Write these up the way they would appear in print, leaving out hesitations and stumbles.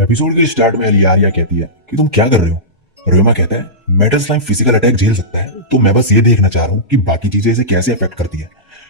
Episode के start में एलियारिया कहती है कि तुम क्या कर रहे हो। रोमा कहता है मेटल स्लाइम फिजिकल अटैक झेल सकता है, तो मैं बस ये देखना चाह रहा हूँ कि बाकी चीजें इसे कैसे अफेक्ट करती है।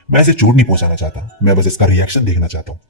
मैं इसे चोट नहीं पहुंचाना चाहता, मैं बस इसका रिएक्शन देखना चाहता हूँ।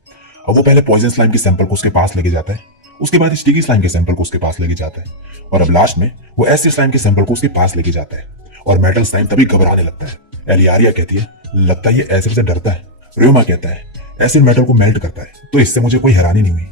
अब वो पहले पॉइजन स्लाइम के सैंपल को उसके पास लेके जाता है, उसके बाद स्टिकी स्लाइम के सैंपल को उसके पास लेके जाता है, और अब लास्ट में वो एसिड स्लाइम के सैंपल को उसके पास लेके जाता है। और मेटल स्लाइम तभी घबराने लगता है। एलियारिया कहती है लगता है ये एसिड से डरता है। रोमा कहता है एसिड मेटल को मेल्ट करता है, तो इससे मुझे कोई हैरानी नहीं हुई।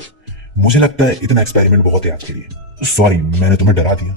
मुझे लगता है इतना एक्सपेरिमेंट बहुत है आज के लिए, सॉरी मैंने तुम्हें डरा दिया।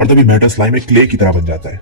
और तभी मेटल स्लाइम एक क्ले की तरह बन जाता है।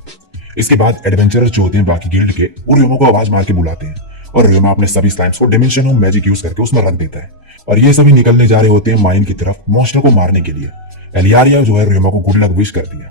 इसके बाद एडवेंचरर्स जो होते हैं बाकी गिल्ड के, वो रोमा को आवाज मार के बुलाते हैं, और रोमा अपने सभी स्लाइम्स को डिमेंशन ऑफ मैजिक यूज करके उसमें रख देता है। और ये सभी निकलने जा रहे होते हैं माइन की तरफ मॉन्स्टर को मारने के लिए। एलियारिया जो है रोमा को गुड लक विश करती है।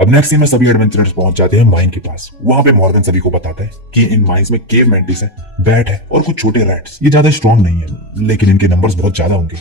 अब नेक्स्ट सीन में सभी एडवेंचरर्स पहुंच जाते हैं माइन के पास। वहां पे मॉर्गन सभी को बताता है कि इन माइंस में केव मेंटिस है, बैट है और कुछ छोटे रैट्स। ये ज्यादा स्ट्रॉन्ग नहीं है, लेकिन इनके नंबर्स बहुत ज्यादा होंगे,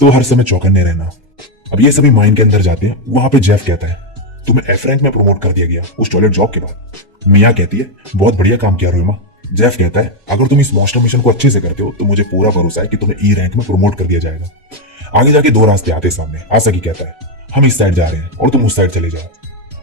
तो हर समय चौकन्ने रहना। अब ये सभी माइन के अंदर जाते हैं। वहां पे जेफ कहता है तुम्हें एफ रैंक में प्रमोट कर दिया गया उस टॉयलेट जॉब के बाद। मिया कहती है बहुत बढ़िया काम किया रोमा। जेफ कहता है अगर तुम इस मॉन्स्टर मिशन को अच्छे से करते हो तो मुझे पूरा भरोसा है कि तुम्हें ई रैंक में प्रमोट कर दिया जाएगा। आगे जाके दो रास्ते आते सामने। आसाकी कहता है हम इस साइड जा रहे हैं और तुम उस साइड चले जाओ।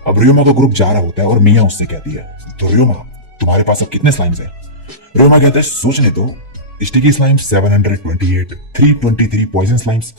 अब रियोमा का ग्रुप जा रहा होता है और मिया उससे कहती है तो रियोमा तुम्हारे पास अब कितने स्लाइम्स हैं? रियोमा कहता है सोचने दो, sticky slimes 728, 323 poison slimes,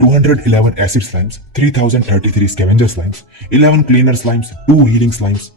211 acid slimes, 3033 scavenger slimes, 11 cleaner slimes, 2 healing slimes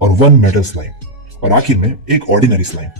और 1 मेटल स्लाइम, और आखिर में एक ऑर्डिनरी स्लाइम।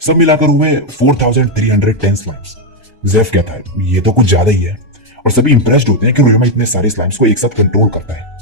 सब मिलाकर हुए 4310 स्लाइम्स। जेफ कहता है ये तो कुछ ज्यादा ही है, और सभी इंप्रेस्ड होते हैं कि रियोमा इतने सारे स्लाइम्स को एक साथ कंट्रोल करता है।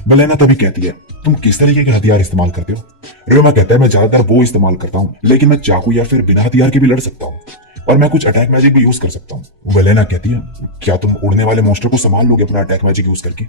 बेलेना तभी कहती है तुम किस तरीके के हथियार इस्तेमाल करते हो? रियोमा कहता है मैं ज्यादातर वो इस्तेमाल करता हूँ, लेकिन मैं चाकू या फिर बिना हथियार के भी लड़ सकता हूँ, और मैं कुछ अटैक मैजिक भी यूज कर सकता हूँ। बेलेना कहती है क्या तुम उड़ने वाले मॉन्स्टर को संभाल लोगे अपना अटैक मैजिक यूज करके?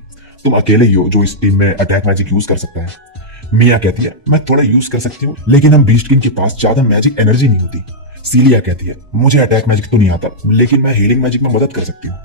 तुम अकेले ही हो जो इस टीम में अटैक मैजिक यूज कर सकता है। मिया कहती है मैं थोड़ा यूज कर सकती हूँ, लेकिन हम बीस्ट किंग के पास ज्यादा मैजिक एनर्जी नहीं होती। सीलिया कहती है मुझे अटैक मैजिक तो नहीं आता, लेकिन मैं हीलिंग मैजिक में मदद कर सकती हूँ।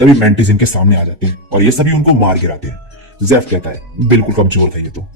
तभी मेंटिस इनके सामने आ जाते हैं और ये सभी उनको मार गिराते हैं। जेफ कहता है बिल्कुल कमजोर थे ये तो।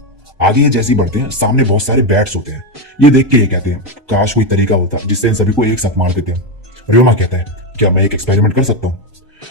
आगे ये जैसे ही बढ़ते हैं सामने बहुत सारे बैट्स होते हैं। ये देख के ये कहते हैं काश कोई तरीका होता जिससे इन सभी को एक साथ मार देते हैं। रियोमा कहता है क्या मैं एक एक्सपेरिमेंट कर सकता हूँ?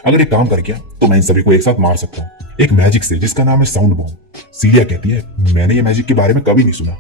अगर एक काम कर गया तो मैं इन सभी को एक साथ मार सकता हूँ, एक मैजिक से जिसका नाम है साउंड बॉम्ब। सीलिया कहती है मैंने ये मैजिक के बारे में कभी नहीं सुना।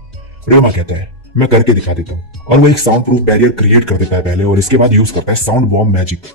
रियोमा कहता है मैं करके दिखा देता हूँ, और वो एक साउंड प्रूफ बैरियर क्रिएट कर देता है पहले, और इसके बाद यूज करता है साउंड बॉम्ब मैजिक।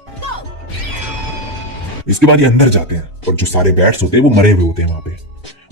इसके बाद ये अंदर जाते हैं और जो सारे बैट्स होते हैं वो मरे हुए होते हैं वहां पे,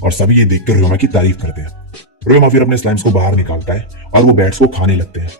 और सभी ये देखकर रियोमा की तारीफ करते हैं। रियोमा फिर अपने स्लाइम्स को बाहर निकालता है और वो बैट्स को खाने लगते हैं।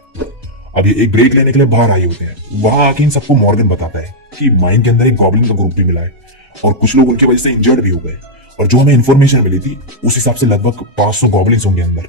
अब ये एक ब्रेक लेने के लिए बाहर आए होते हैं। वहां आके इन सबको मॉर्गन बताता है कि माइन के अंदर एक गॉब्लिन का ग्रुप भी मिला है, और कुछ लोग उनकी वजह से इंजर्ड भी हो गए, और जो हमें इन्फॉर्मेशन मिली थी उस हिसाब से लगभग 500 गॉब्लिन्स होंगे अंदर,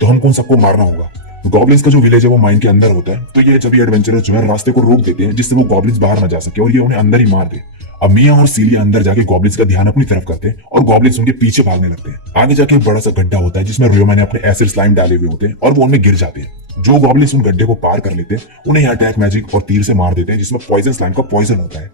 तो हमको उन सबको मारना होगा। गॉब्लिन्स का जो विलेज है वो माइन के अंदर होता है, तो ये सभी एडवेंचरर्स जो है रास्ते को रोक देते हैं जिससे वो गॉब्लिन्स बाहर न जा सके और ये उन्हें अंदर ही मार दे। अब मिया और सीलिया अंदर जाके गॉब्लिन्स का ध्यान अपनी तरफ करते हैं और गॉब्लिन्स उनके पीछे भागने लगते हैं। आगे जाके एक बड़ा सा गड्ढा होता है जिसमें रियोमा ने अपने एसिड स्लाइम डाले हुए होते हैं और वो उनमें गिर जाते हैं। जो गॉब्लिन्स उन गड्ढे को पार कर लेते हैं उन्हें अटैक मैजिक और तीर से मार देते हैं, जिसमें पॉइजन स्लाइम का पॉइजन होता है,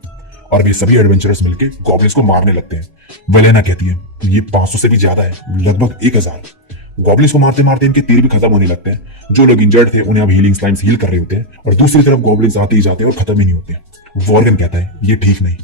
और वे सभी एडवेंचरर्स मिलकर गॉब्लिन्स को मारने लगते हैं। वेलेना कहती है ये 500 से भी ज्यादा है, लगभग 1000। गॉब्लिन्स को मारते मारते इनके तीर भी खत्म होने लगते हैं। जो लोग इंजर्ड थे उन्हें अब हीलिंग स्लाइम्स हील कर रहे होते हैं, और दूसरी तरफ गॉब्लिन्स आते ही जाते हैं और खत्म ही नहीं होते। वॉर्गन कहता है ये ठीक नहीं।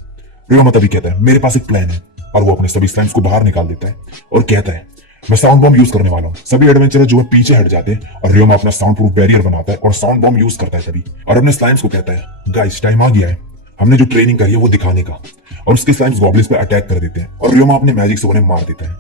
रियोमा तभी कहता है मेरे पास एक प्लान है, और वो अपने सभी स्लाइम्स को बाहर निकाल देता है और कहता है मैं साउंड बॉम्ब यूज करने वाला हूँ। सभी एडवेंचरर जो है पीछे हट जाते हैं और रियोमा अपना साउंड प्रूफ बैरियर बनाता है और साउंड बॉम्ब यूज करता है तभी, और अपने स्लाइम्स को कहता है गाइस टाइम आ गया है हमने जो ट्रेनिंग करी है वो दिखाने का, और उसके स्लाइम्स गॉब्लिन्स पे अटैक कर देते हैं और रियोमा अपने मैजिक से उन्हें मार देता है।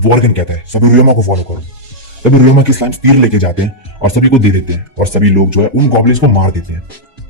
वॉर्गन कहता है सभी रियोमा को फॉलो करो। तभी रियोमा के स्लाइम्स तीर लेके जाते हैं और सभी को दे देते हैं, और सभी लोग जो है उन गॉब्लिन्स को मार देते हैं।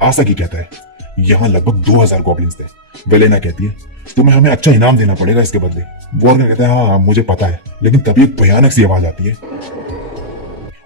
आसाकी कहता है यहाँ लगभग 2000 गॉब्लिन्स थे। वेलेना कहती है तुम्हें हमें अच्छा इनाम देना पड़ेगा इसके बदले। वॉर्गन कहता है हाँ मुझे पता है, लेकिन तभी एक भयानक सी आवाज आती है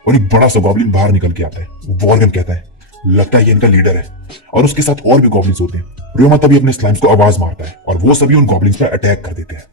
और एक बड़ा सा गॉब्लिन बाहर निकल के आता है। वॉर्गन कहता है लगता है ये इनका लीडर है, और उसके साथ और भी गॉब्लिन्स होते हैं। रियोमा तभी अपने स्लाइम्स को आवाज मारता है और वो सभी उन गॉब्लिन्स पर अटैक कर देते हैं,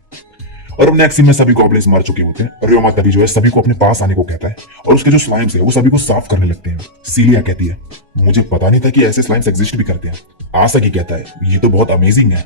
और अब नेक्स्ट सीन में सभी गॉब्लिन्स मर चुके होते हैं। रियोमा तभी जो है सभी को अपने पास आने को कहता है और उसके जो स्लाइम्स है वो सभी को साफ करने लगते हैं। सीलिया कहती है मुझे पता नहीं था कि ऐसे स्लाइम्स एग्जिस्ट भी करते हैं। आसाकी कहता है ये तो बहुत अमेजिंग है।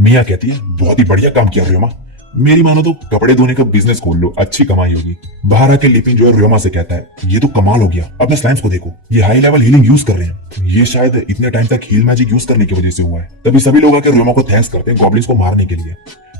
मिया कहती है बहुत ही बढ़िया काम किया रियोमा, मेरी मानो तो कपड़े धोने का बिजनेस खोल लो, अच्छी कमाई होगी। बाहर आके लिपिन जो है रोमा से कहता है, ये तो कमाल हो गया, अपने स्लाइम्स को देखो, ये हाई लेवल हीलिंग यूज कर रहे हैं, ये शायद इतने टाइम तक हील मैजिक यूज करने की वजह से हुआ है। तभी सभी लोग आकर रोमा को थैंक्स करते हैं गॉब्लिन्स को मारने के लिए।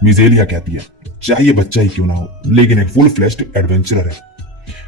मिजेलिया कहती है, चाहे ये बच्चा ही क्यों ना हो, लेकिन एक फुल फ्लेश्ड एडवेंचरर है।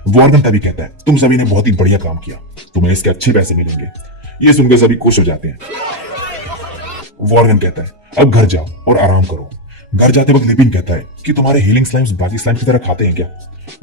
वॉर्गन तभी कहता है, तुम सभी ने बहुत ही बढ़िया काम किया, तुम्हें इसके अच्छे पैसे मिलेंगे। ये सुनकर सभी खुश हो जाते हैं। वॉर्गन कहता है, अब घर जाओ और आराम करो। घर जाते वक्त लिपिन कहता है कि तुम्हारे हीलिंग स्लाइम्स बाकी स्लाइम्स की तरह खाते हैं क्या?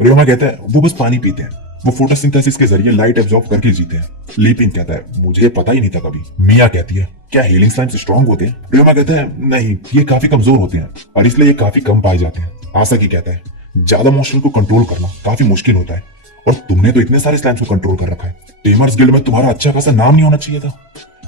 रियोमा कहता है, वो बस पानी पीते हैं, वो फोटोसिंथेसिस के जरिए लाइट एब्जॉर्ब करके जीते हैं। लिपिन कहता है, मुझे पता ही नहीं था कभी। मिया कहती है, क्या हीलिंग स्लाइम्स स्ट्रांग होते हैं? रियोमा कहता है, नहीं, ये काफी कमजोर होते हैं और इसलिए ये काफी कम पाए जाते हैं। आसाकी कहता है, ज्यादा मोशन को कंट्रोल करना काफी मुश्किल होता है और तुमने तो इतने सारे स्लाइम्स को कंट्रोल कर रखा है, टेमर्स गिल्ड में तुम्हारा अच्छा खासा नाम नहीं होना चाहिए था।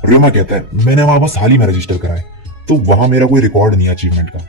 रियोमा कहता है, मैंने वहां बस हाल ही में रजिस्टर करा है, तो वहां मेरा कोई रिकॉर्ड नहीं है अचीवमेंट का,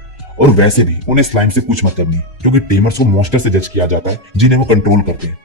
और वैसे भी उन्हें स्लाइम से कुछ मतलब नहीं, क्योंकि टेमर्स को मॉन्स्टर से जज किया जाता है जिन्हें वो कंट्रोल करते हैं।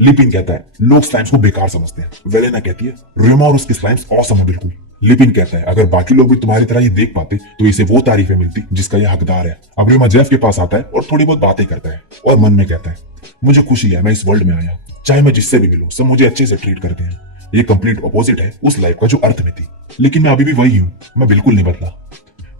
लिपिन कहता है, लोग स्लाइम्स को बेकार समझते हैं। वेलेना कहती है, रियोमा और उसके स्लाइम्स ऑसम है बिल्कुल। लिपिन कहता है, अगर बाकी लोग भी तुम्हारी तरह ये देख पाते तो इसे वो तारीफें मिलती जिसका ये हकदार है। अब रियोमा जेफ के पास आता है और थोड़ी बहुत बातें करता है और मन में कहता है, मुझे खुशी है मैं इस वर्ल्ड में आया, चाहे मैं जिससे भी मिलूं सब मुझे अच्छे से ट्रीट करते हैं। ये कंप्लीट अपोजिट है उस लाइफ का जो अर्थ में थी, लेकिन मैं अभी भी वही हूं, मैं बिल्कुल नहीं बदला।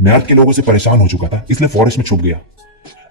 मैं अर्थ के लोगों से परेशान हो चुका था, इसलिए फॉरेस्ट में छुप गया।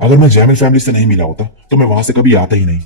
अगर मैं जैमिल फैमिली से नहीं मिला होता तो मैं वहां से कभी आता ही नहीं।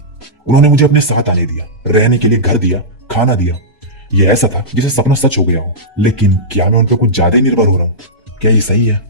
उन्होंने मुझे अपने साथ आने दिया, रहने के लिए घर दिया, खाना दिया। ये ऐसा था जिसे सपना सच हो गया हो। लेकिन क्या मैं उन पर कुछ ज्यादा ही निर्भर हो रहा हूँ? क्या ये सही है?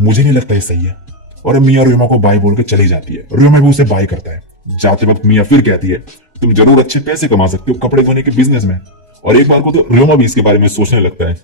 मुझे नहीं लगता ये सही है। और अब मिया रियोमा को बाय बोल के चली जाती है। रियोमा भी उसे बाय करता है। जाते वक्त मिया फिर कहती है, तुम जरूर अच्छे पैसे कमा सकते हो कपड़े धोने के बिजनेस में। और एक बार को तो रियोमा भी इसके बारे में सोचने लगता है।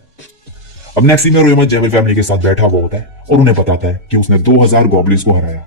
अब नेक्स्ट सीन में रियोमा जैमिल फैमिली के साथ बैठा हुआ होता है और उन्हें बताता है कि उसने 2000 गॉब्लिन्स को हराया।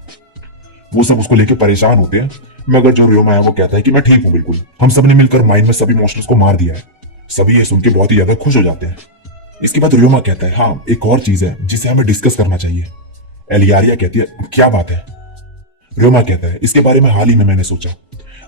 वो सब उसको लेकर परेशान होते हैं, मगर जो रियोमा है वो कहता है कि मैं ठीक हूं बिल्कुल, हम सब ने मिलकर माइन में सभी मॉन्स्टर्स को मार दिया है। सभी ये सुन के बहुत ही ज्यादा खुश हो जाते हैं। इसके बाद रियोमा कहता है, हाँ एक और चीज है जिसे हमें डिस्कस करना चाहिए। एलियारिया कहती है, क्या बात है? रियोमा कहता है, इसके बारे में हाल ही में मैंने सोचा,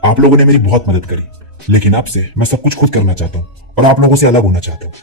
आप लोगों ने मेरी बहुत मदद करी, लेकिन अब से मैं सब कुछ खुद करना चाहता हूँ और आप लोगों से अलग होना चाहता हूँ।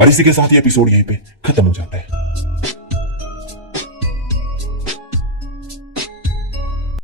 और इसी के साथ ये एपिसोड यहीं पे खत्म हो जाता है।